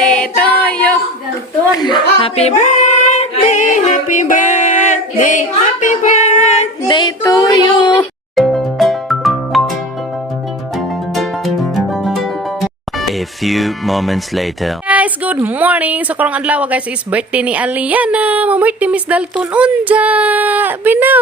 birthday to you. Happy birthday, happy birthday, happy birthday to you. A few moments later. Guys, good morning. So karong adlaw guys is birthday ni Aliana. Birthday Miss Dalton unja. Bino.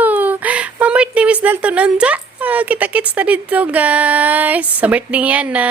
Birthday Miss Dalton unja. Kita-kits ta dito guys. Sa birthday niya na.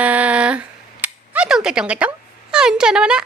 Atong katong. Anja naman na.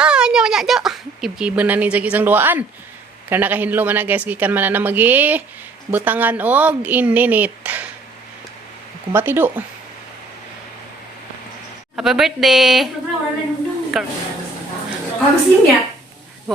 Anya jo. Kib-kiben na ni isang duaan. Karena kahinlo man na guys gikan man na magi butangan og ininit. Kumbati do. Happy birthday! Habis niya.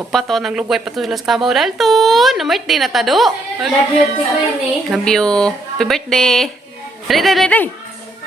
Pa to, nang lugway pa to sila sa kabaw. Dalton! Na birthday na tado! Love you, Tikoy ni. Love you! Happy birthday!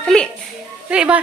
Dali! Dali ba?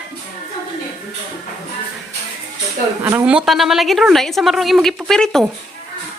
Arang humuta na malagi ron na. Sa marong imong ipapirito.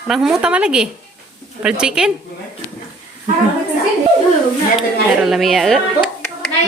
Arang humuta malagi. Fried chicken? Meron lang iya.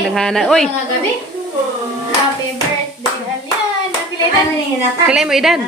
Naghana. Uy! Happy birthday, Aliana. Kalay mo edad?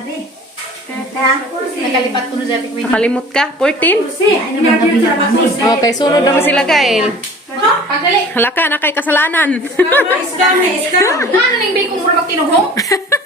Nakalipat ko na sa Tikoy. Nakalimot ka? 14? Okay, sunod naman sila Gael. Pagdali. Halaka na kay kasalanan. Ano ning bili kong murag tinuhong?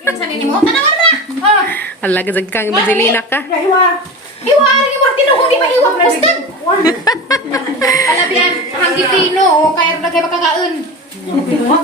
Yun sa nimo. Tanawan na. Oh. Halaga jag kang Evangelina ka. Iwa ning murag tinuhong di ba iwa posted? Alabian hanggi pino o kaya na kay makakaon.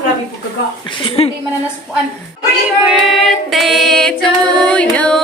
Grabe po kaga. Hindi man na nasukuan. Happy birthday to you.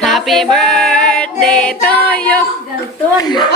Happy birthday to you.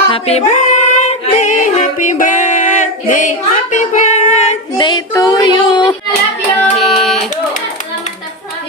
Happy birthday, happy birthday, happy birthday to you. I love you. Okay.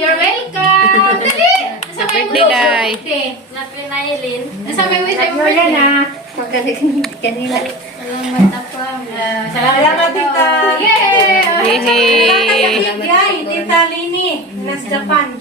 You're welcome. Dali. Sa birthday, Day. Happy na Eileen. Nasa may wish mo na. Kanina. Salamat tita. Yeah. Hehe. Yay, Tita Lini, Nas Japan.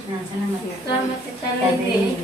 Salamat tita Lady.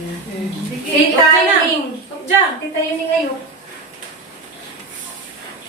Tita Yuning. Tita Yuning ngayon.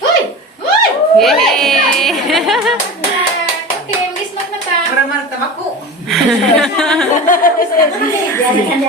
Uy! Uy! Yay! Okay, miss mata.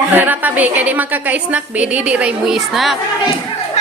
Para tabi, kaya di magkaka-snack, be, di ray mo snack.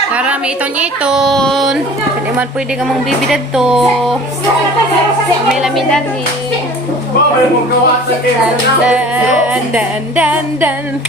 Para may iton-iton. Hindi man pwede ka mong bibidad to. May lamidad ni. Dan.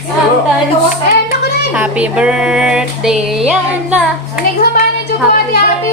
Happy birthday, Yana. Happy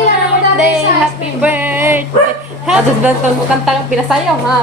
birthday. Happy birthday. Kanta ang pinasayaw, ha?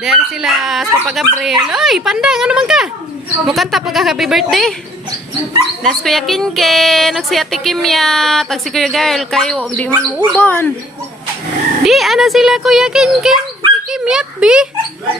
Dari sila sa Papa Gabriel. Oy, pandang, ano man ka? Mukanta pag happy birthday. Nas Kuya Kinken, si Ate Kimya, tag si Kuya Gael, kayo, hindi man muuban. Di, ana sila Kuya Kinken, Ate Kimya, bi.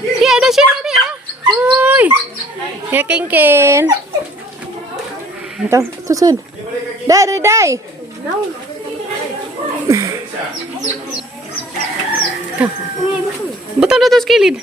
Di, ana sila di, ah. Uy, Kuya Kinken. Ito, susud. Day. Butang na to sa kilid.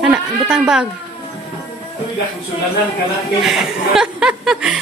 Anak, butang bag.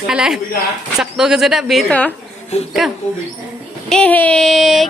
Hala, sakto ka sa dabi ito. Ka.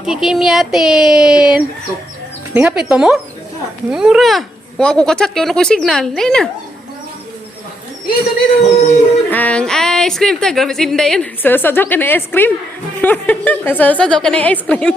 Kikimyatin. Nihapit to mo? Mura. Kung ako kachat, yun ako signal. Lain na. Ang ice cream to, grabe sinda yun. Sasadyaw ka na ice cream. Sasadyaw ka na ice cream.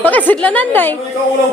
Pagkasidlanan, day.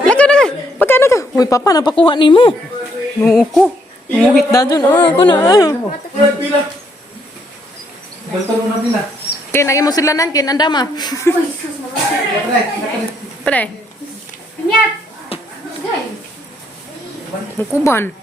Laka na ka. Pagkana ka. Uy, papa, napakuha ni mo. Noo ko. Muhit na dun. Ako na. Kaya naging mo silanan, kaya nandama. Pre. Nyat. Gay. Kuban.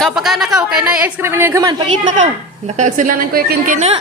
Kau pagka na kau, kaya na ice cream na gaman. Pag-eat na kau. Nakagsilanan ko yung kin na.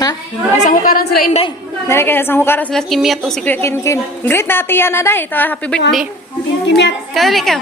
Ha? Isang hukaran sila Inday. Nari kaya isang hukaran sila Kimyat o si Kuya Kinkin. Great na Ate Yana Day. Ito, happy birthday. Kimyat. Kali ka.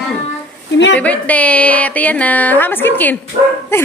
Happy birthday, Ate Yana. Ha, mas Kinkin.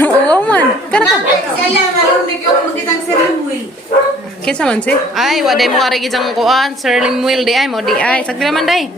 Oo man. Kana ka. Kinsa man si? Ay, waday mo ari gijang kuan. Sir Limuel di ay mo di ay. Sakti naman Day.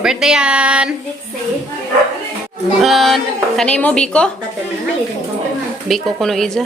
Birthday yan. Kanay mo Biko? Biko kuno ija.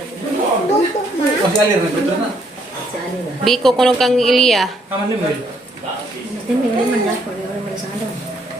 Biko kuno kang Ilia.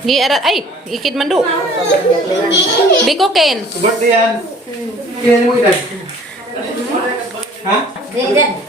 Di arat ay ikid man do. Biko Ken. Birthday yan. Bilhin mo edad. Ha?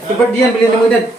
Birthday yan, bilhin mo edad.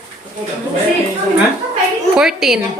Ha? 14.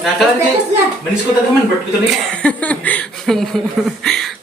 Nakakalan kayo. Manis ko tagaman, birthday ko na yun.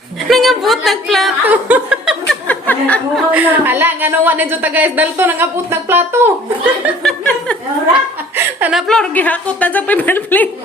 Nangabot ng plato. Hala, nga nawa na dyan guys, dalto nangabot ng plato. Ana Flor, gihakot na sa paper plate.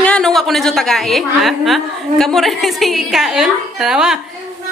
Nga nawa ko na dyan tagae. Ha? Ha? Kamu rin na sa ikaon. Tarawa.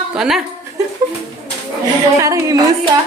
Ito na. Parang himusa.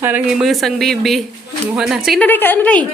Parang himusang bibi. Nguha na. Sige na rin ka, ano rin?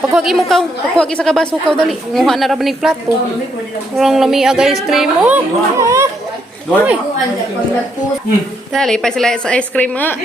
Pagkuhagi mo ka. Pagkuhagi sa kabaso ka, dali. Nguha na rabanig plato. Kurang lamiag ice cream, oh. Ay. Dali, pa sila sa ice cream, ah.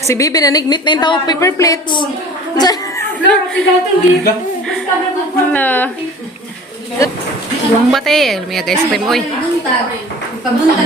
Si Bibi na nigmit na yung tawag paper plates. Hala. Bumbat lamiag ice cream, oy.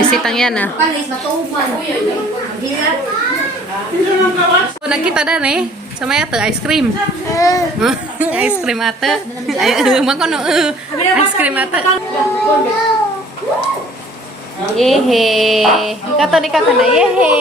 Bisitang yan, ah. Nakita dan sa may ate ice cream. Ice cream ate. Mangkono ice cream ate. Yehe. Kata ni kakak na yehe.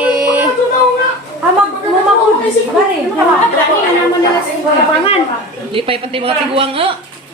Lipay pati mga tiguang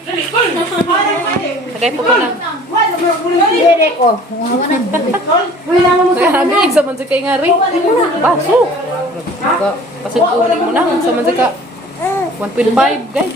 Tagay po ko lang. Grabe, sa man si kay ngari. Baso. Pasig uling mo na. Sa man si ka 1.5 guys.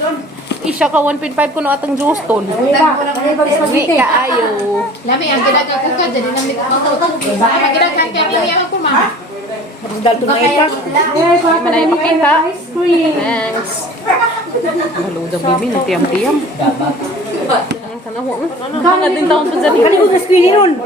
Isya ka 1.5 ko no atang juice ton. Hindi ka ayo. Lami ang ginaga ko ka jadi nang matutog. Baka maginaga kay niya ko ma. Dalto na ita. Manay pakita. Thanks. Halo daw bibi na tiam-tiam. Hangat din taon po dyan. Kani ko sa screen nun.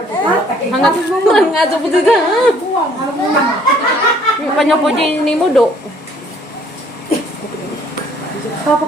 Hangat po dyan. Kanya po dyan ni Mudo.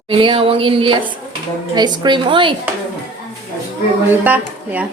Miliawang Inlias. Ice cream, oy. Malta. Yeah.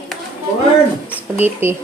Spaghetti.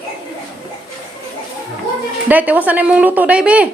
Day, tiwasan na mong luto, day, be.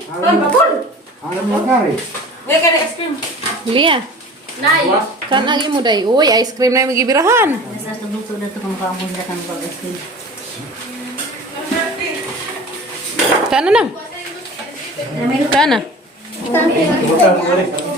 Lia. Nay. Saan mo, day? Uy, ice cream na yung magibirahan. Saan na lang? Saan na?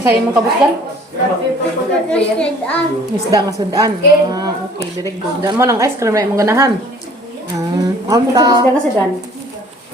Sa'yo mong kabusgan? Isda nga sudaan. Okay, direct good. Diyan mo lang ice cream na yung ganahan. Isda nga sudaan.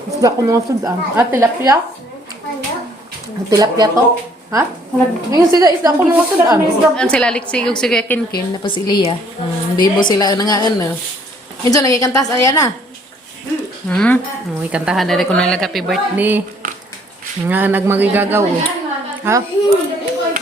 Isda ko mga sudaan. Tilapia? Tilapia to? Ha? Ngayon sila isda ko mga sudaan. Ang sila liksigog si Kuya Kinkin. Tapos Ilia. Bibo sila na nga ano. Ito, nagkikantas. Ayan na. Ikantahan na rin ko nila happy birthday. Nga nagmagigagaw. Ha?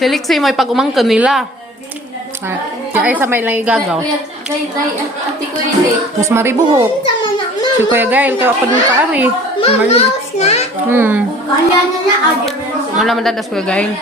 Si Lixie may pag-umangkan nila. Kaya ay sa may lang igagaw. Mas maribuhok. Si Kuya Gail, kaya pa din paari. Wala madadas Kuya Gail.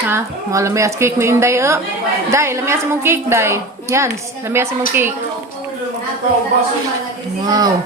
Ha? Wala may as cake ni Inday. Day, lamay as mong cake, Day. Yan, lamay as mong cake. Wow.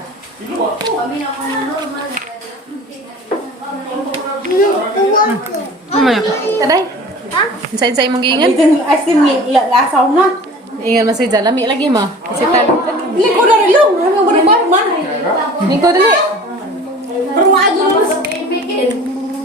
Mamaya ka. Taday. Insay-insay mong giingan. Ice cream lasaw na. Ingan man si Jalami lagi mo. Kasi talo. Liko na rin yung. Ano mo rin man? Niko dali. Pero nga doon.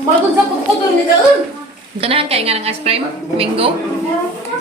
Malagod sa kukudur ni doon. Ganahan kay nga ng ice cream? Mingo?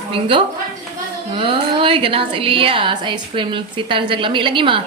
Mingo? Ay, ganahan sa Elias. Ice cream si Tara jag lami lagi mo.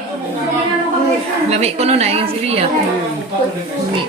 Lami ko nun na si Lia. Lami.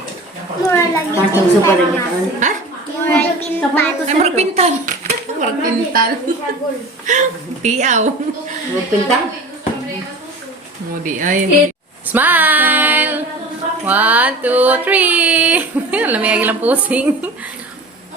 Ha? Ay, marag pintal. Marag pintal. Tiaw. Marag pintal? Mudi ay. Smile! 1, 2, 3! Lamig ang ilang pusing.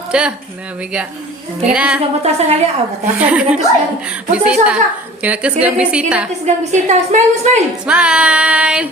Tiyo, namiga. Kinakas ka batasan nga liya. Batasan, kinakas ka. Bisita. Kinakas ka bisita. Kinakas ka bisita. Smile, smile. Smile!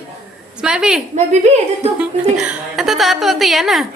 Smile, Bi! May bibi, dito. Bibi. Ito, yan na.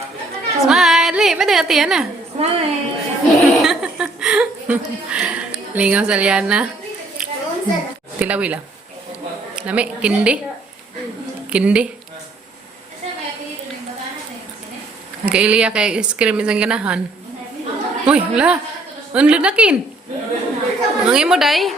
Smile! Li, pwede ito yan na. Smile. Lingaw sa Liana. Tilawi lang. Lami, kindi. Kindi. Kay Iliya kay ice cream isang ganahan. Uy, la. Unlod nakin. Mangi mo day.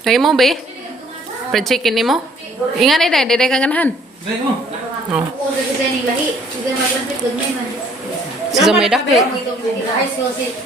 Kay mo be. Fried chicken ni mo. Ingan day, day ka ganahan. Dali mo. Oh. Ako sa kita ni lahi. Sige maglasik good may man. Sa may dako. Ay so si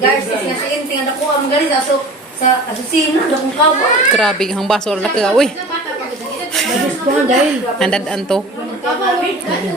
Garcia nga si Inting ako ang galing sa asusina da kung kawa. Grabe ang basura na ka. Uy. Andad anto.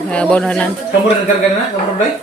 Bonahan. Kamu rin nagkarga na? Kamu rin?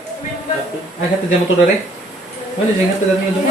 Ay, hati dyan mo ito dari? Wala, dyan hati dyan mo ito.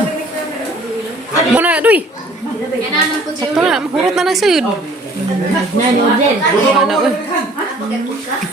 Muna, duy. Sakto na, mahurot na na sud. Ana, uy.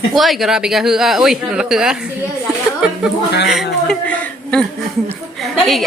Uy, grabe ka hua. Uy, laki ah.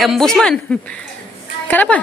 Ambus man. Kenapa?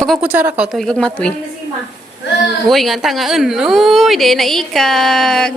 Pagkukutsara kau to igag matuy. Uy, nga tangaan. Uy, di na ikag.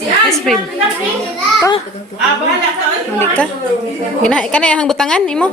Ice cream. Ka? Hindi ka? Gina, ka na yung butangan, imo?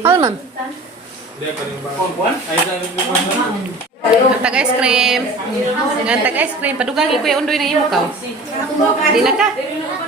Ano man? Ngantag ice cream. Ngantag ice cream. Padugagi ko yung undoy na imo ka. Di na ka?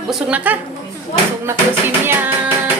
Busog na ka? Busog na ko simya.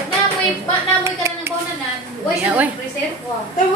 Namoy ka na ng bonanan. Ya, uy. Freezer. Ang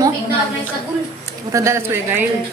mo? Tingnan na sa gul. Matanda na suya, guys.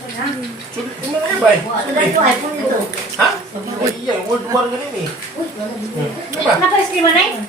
Naka-screen man ay?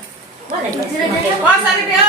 Wala. Wah, sari dia.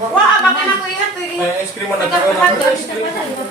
Wah, abang anak ko ingat tuh. Ice cream man nagkaroon.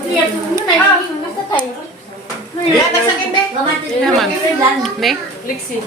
Iya, mo na yung basta tayo. Ya, tak sakit deh. Naman. Ne? Liksi.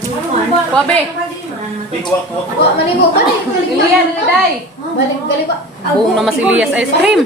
Wabe. Wa manibo ka ni. Ilian, Liday. Balik gali ba? Buong na mas Ilias ice cream.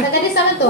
Tagadi sama to.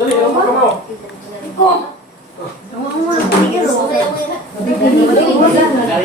Dali, ano ka mo?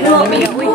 Lumiya, uy.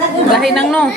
Gahin nang no.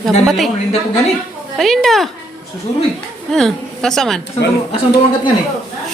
Yang pati. Linda ko ganit. Palinda. Susuruy. Kasaman. Asan to angkat gani?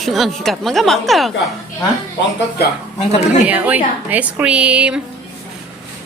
Angkat, magamak ka. Ha? Angkat ka? Angkat ka. Kaya, uy, ice cream.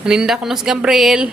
Palinda ko nos Gabriel.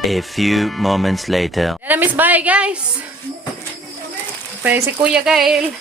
A few moments later. Miss bye guys. Pero si Kuya Gail.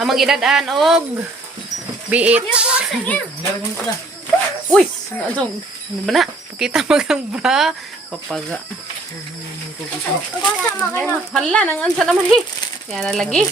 Amang idadaan og BH. Uy! Ano ba na? Pakita magang bra. Papaga. Hala, nang ansa naman eh. Yan na lagi.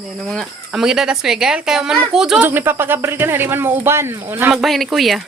Yan ang mga. Amang idadas Kuya Gail. Kaya man mukudog ni Papa Gabriel kan. Haliman mo uban. Mauna magbahin ni Kuya.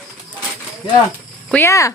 Yeah. Kuya!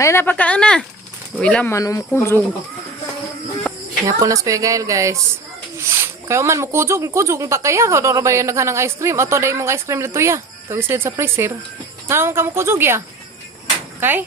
Ay na pagkaan na. Uy laman, umukudog. Yan po na Kuya Gail guys. Kaya man mukudog ta kaya ka dora ba yan naghanang ice cream ato day mong ice cream dito ya. Tawag sila sa freezer. Naman ka mukudog ya. Kay?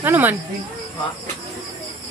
Ano man?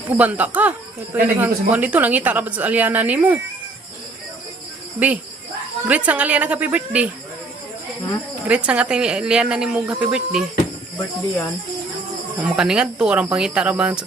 Ubanta ka. Kaya dito nangita ra ba sa Aliana nimo? B. Great sang Aliana happy birthday. Great sang ating Aliana nimo happy birthday. Birthday yan. Mo kaningad to orang pangita ra bang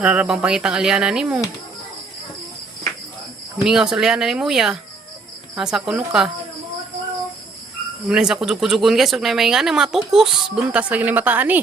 rarabang pangitang Aliana nimo. Mingaw sa liana ni Muya. Asa kuno ka. Muna sa kujug-kujugun guys. Huwag na may nga ng mga tukos. Buntas lagi ni bataan eh.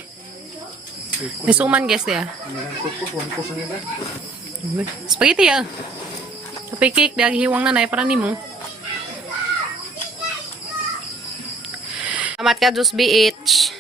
May suman guys ya. Spaghetti ya. Tapi cake. Dagi hiwang na para ni mo. Amat ka Diyos BH.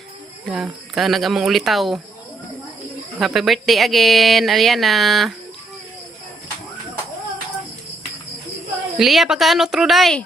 Ka nagamang ulitaw. Happy birthday again, Aliana. Lia, pagkaano, Truday?